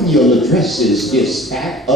Samuel addresses this fact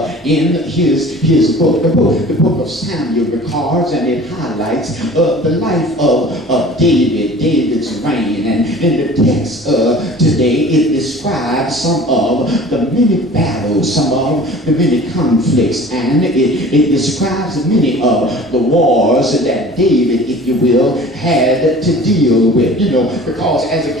in his book. The book of Samuel records and it highlights the life of David's reign. And in the text today, it describes some of the many battles, some of the many conflicts, and it describes many of the wars that David, if you will, had to deal with. You know, because as a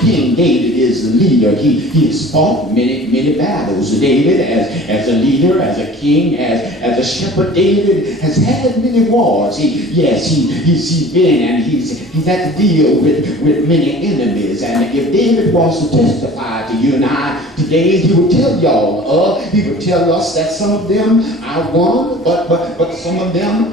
king, David is the leader. He has fought many battles. David, as a leader, as a king, as a shepherd, David has had many wars. He's been and he's had to deal with many enemies. And if David was to testify to you and I today, he would tell y'all, he would tell us that some of them I won, but some of them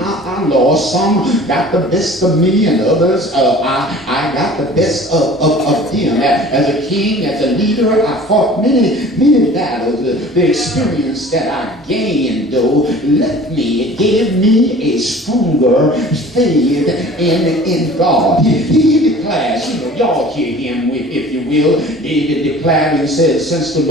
I lost. Some got the best of me, and others I got the best of them. As a king, as a leader, I fought many battles. The experience that I gained, though, it gave me a stronger faith in God. He declares, y'all hear him, if you will. David declared and says, since the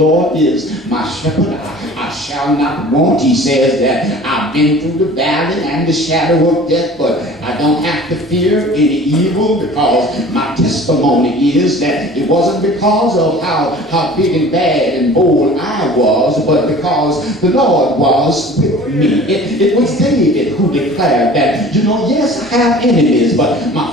Lord is my shepherd, I shall not want. He says that I've been through the valley and the shadow of death, but I don't have to fear any evil, because my testimony is that it wasn't because of how big and bad and bold I was, but because the Lord was with me. It was David who declared that, yes, I have enemies, but my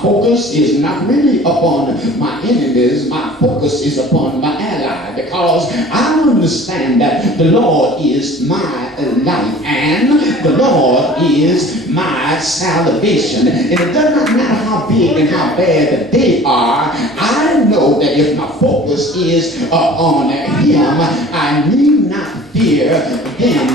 focus is not really upon my enemies. My focus is upon my ally, because I understand that the Lord is my life and the Lord is my salvation. And it does not matter how big and how bad they are. I know that if my focus is on him, I need not fear them,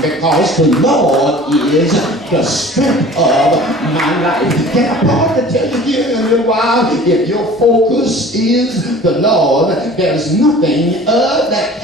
because the Lord is the strength of my life. Can I pause to tell you here in a little while, if your focus is the Lord, there's nothing that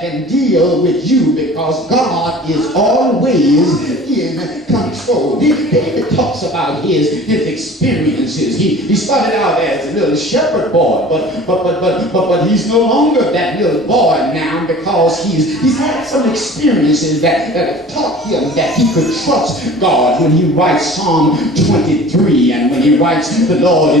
can deal with you, because God is always in control. David talks about his experiences. He started out as a little shepherd boy, but he's no longer that little boy now, because he's had some experiences that have taught him that he could trust God. When he writes Psalm 23, and when he writes the Lord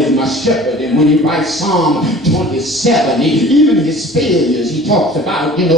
is my shepherd, and when he writes Psalm 27, even his failures, he talks about, when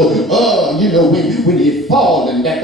he had fallen, that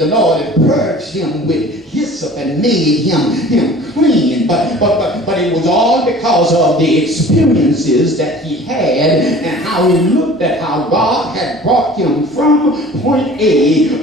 the Lord had purged him with hyssop and made him clean. But it was all because of the experiences that he had, and how he looked at how God had brought him from point A to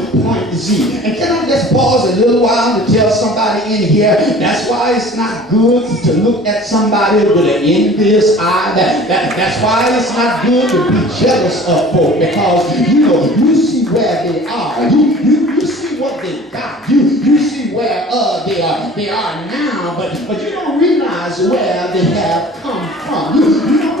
point Z. And can I just pause a little while to tell somebody in here, that's why it's not good to look at somebody with an envious eye. That's why it's not good to be jealous of folk, because you see where they are. You see what they got. You see where they are now, but you don't realize where they have come from. You don't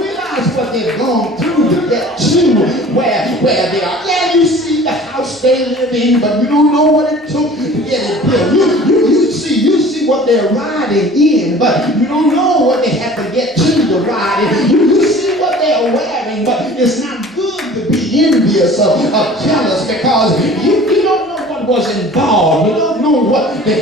realize what they've gone through to get to where they are. Yeah, you see the house they live in, but you don't know what it took to get it built. You see what they're riding in, but you don't know what they have to get to the ride. You see what they're wearing, but it's not good to be envious of jealous, because you don't know what was involved. You don't know what they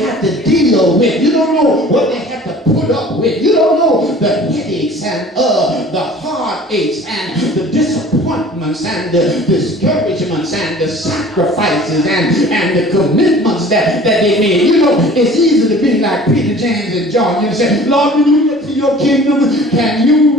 had to deal with. You don't know what they had to put up with. You don't know the headaches and the heartaches and the disappointments and the discouragements and the sacrifices and the commitments that they made. It's easy to be like Peter, James, and John. You say, Lord, when you get to your kingdom, can you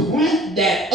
grant that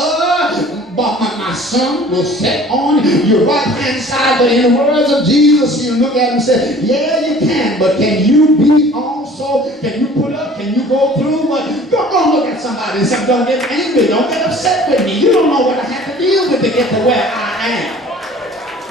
but my son will sit on your right hand side? But in the words of Jesus, you look at him and say, yeah, you can, but can you be also, can you put up, can you go through? Don't look at somebody and say, don't get angry, don't get upset with me. You don't know what I have to deal with to get to where I am.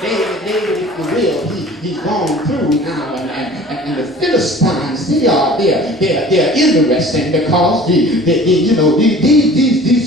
David, if you will, he's gone through now, and the Philistines, they're interesting, because these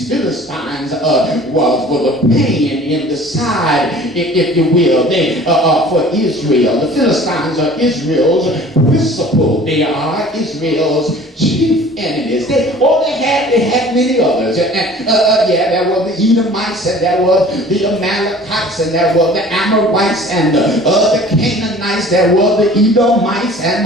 Philistines were the pain in the side, if you will. They for Israel. The Philistines are Israel's principal. They are Israel's chief enemies. They Oh, they had many others. There were the Edomites, and there were the Amalekites, and there were the Amorites, and the Canaanites. There were the Edomites, and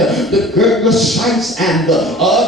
the Girgashites, and the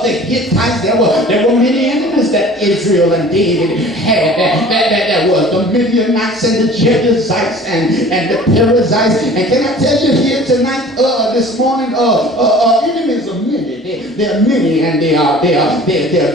Hittites. There were many enemies that Israel and David had. There were the Midianites and the Jebusites and the Perizzites. And can I tell you here tonight, this morning, enemies are many. They're many, and they're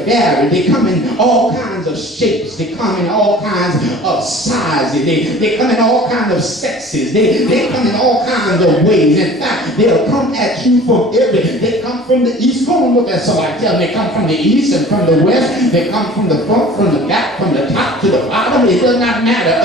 varied. They come in all kinds of shapes. They come in all kinds of sizes. They come in all kinds of sexes. They come in all kinds of ways. In fact, they'll come at you from they come from the east. Go and look at somebody. Tell them they come from the east and from the west. They come from the front, from the back, from the top to the bottom. It does not matter.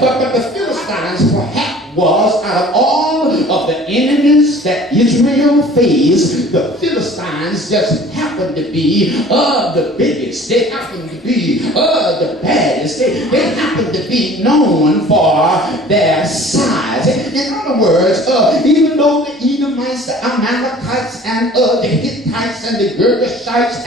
But the Philistines perhaps was, out of all of the enemies that Israel faced, the Philistines just happened to be the biggest. They happened to be the baddest. They happened to be known for their size. In other words, even though the Edomites, the Amalekites, and the Hittites, and the Girgashites,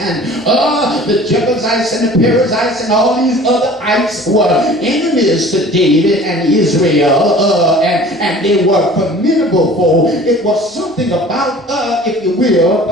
and the Jebusites, and the Perizzites, and all these other ites were enemies to David and Israel, and they were formidable foe. It was something about, if you will,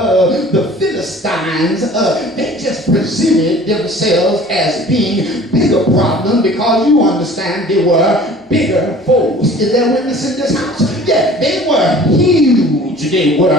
the Philistines. They just presented themselves as being bigger problem, because you understand they were bigger foes. Is there witness in this house? Yeah, they were huge. They were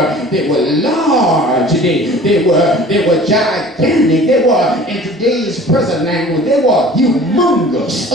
large. They were gigantic. They were, in today's present language, they were humongous.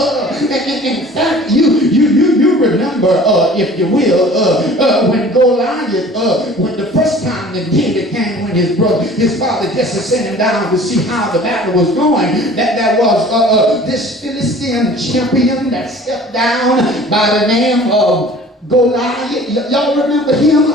In fact, you remember, if you will, when Goliath, when the first time that David came, when his father Jesse sent him down to see how the battle was going, that there was this Philistine champion that stepped down by the name of Goliath. Y'all remember him?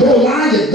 Goliath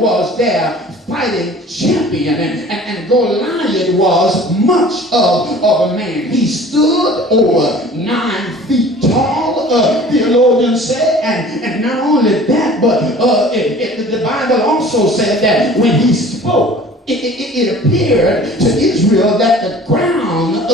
was their fighting champion, and Goliath was much of a man. He stood over 9 feet tall, theologians said, and not only that, but the Bible also said that when he spoke, it appeared to Israel that the ground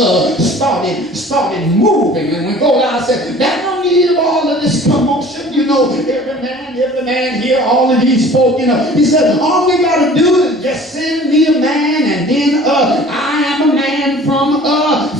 started moving. And when Goliath said, "There's no need of all of this commotion, you know, every man here, all of these folk, you know," he said, "all we got to do is just send me a man, and then I am a man from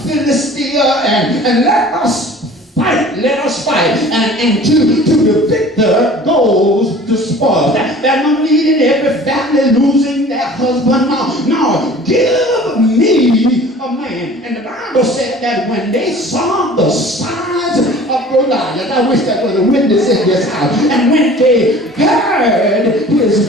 Philistia, and let us fight. Let us fight. And to the victor goes the spoil." There's no need in every family losing their husband. No, give me a man. And the Bible said that when they saw the size of Goliath, I wish there was a witness in this house, and when they heard his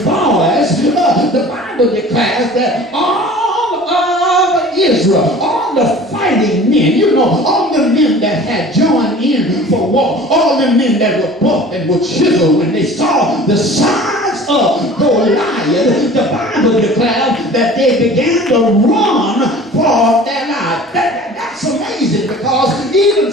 voice, the Bible declares that all of Israel, all the fighting men, you know, all the men that had joined in for war, all the men that were buff and were chiseled, when they saw the size of Goliath, the Bible declared that they began to run for their lives. That's amazing, because even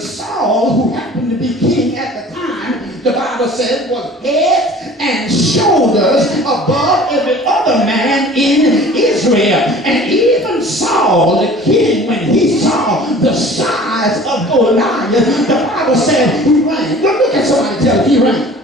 Saul, who happened to be king at the time, the Bible says was head and shoulders above every other man in Israel. And even Saul, the king, when he saw the size of Goliath, the Bible said he ran. Look at somebody, tell him he ran.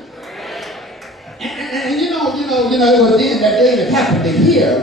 And it was then that David happened to hear,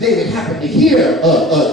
David happened to hear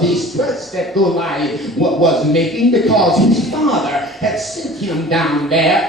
these threats that Goliath was making, because his father had sent him down there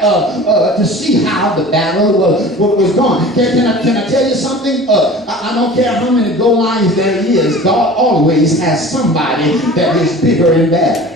to see how the battle was going. Can I tell you something? I don't care how many Goliaths there is, God always has somebody that is bigger and better.